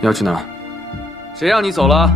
你要去哪儿？谁让你走了？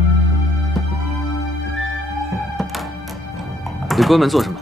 你关门做什么？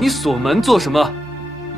你锁门做什么？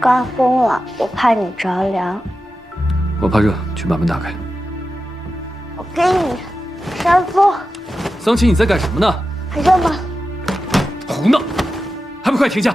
刮风了，我怕你着凉。我怕热，去把门打开。我给你扇风。桑琪，你在干什么呢？还热吗？胡闹！还不快停下！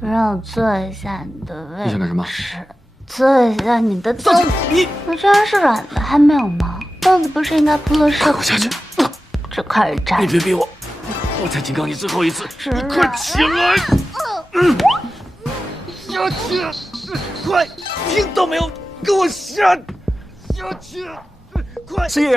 让我坐一下你的位置。你想干什么？坐一下你的凳子。你我这还是软的，还没有毛。凳子不是应该铺了快给我下去！这开始站。你别逼我，我再警告你最后一次，你快起来！下去！快，听到没有？给我下去！快！师爷，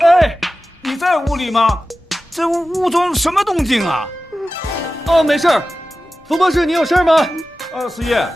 哎，你在屋里吗？这屋中什么动静啊？哦，没事儿。冯博士，你有事吗？师爷，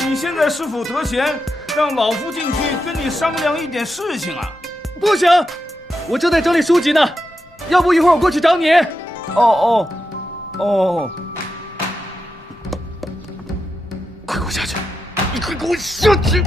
你现在是否得闲，让老夫进去跟你商量一点事情啊？不行，我正在整理书籍呢。要不一会儿我过去找你。哦，快给我下去！你快给我下去！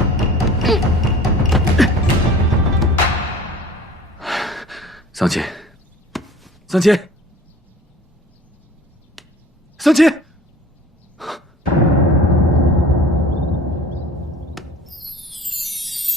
桑琪，桑琪，桑琪！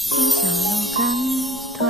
金香楼干断，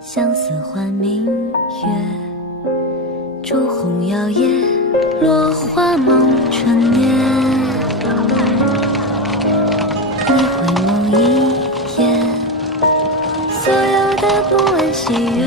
相思换明月。烛红摇曳，落花梦春年。你回眸一眼，所有的不安喜悦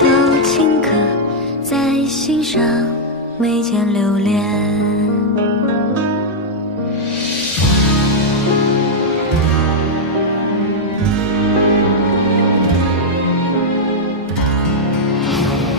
都顷刻在心上，眉间留恋。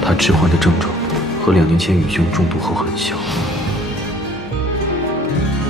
他致幻的症状和2年前雨兄中毒后很像。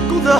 公子，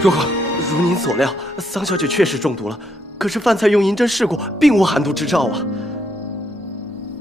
如何？如您所料，桑小姐确实中毒了。可是饭菜用银针试过，并无寒毒之兆啊。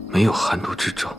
没有寒毒之兆？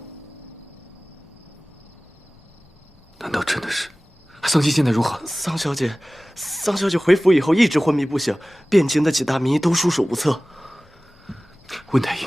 难道真的是？桑琪现在如何？桑小姐回府以后一直昏迷不醒，汴京的几大名医都束手无策。温太医，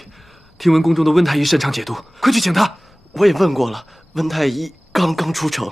听闻宫中的温太医擅长解毒，快去请他。我也问过了，温太医刚刚出城。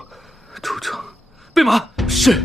出城，备马。是。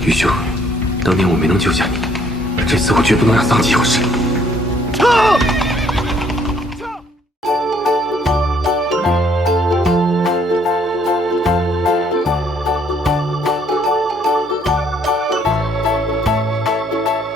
雨兄，当年我没能救下你，这次我绝不能让桑琪有事。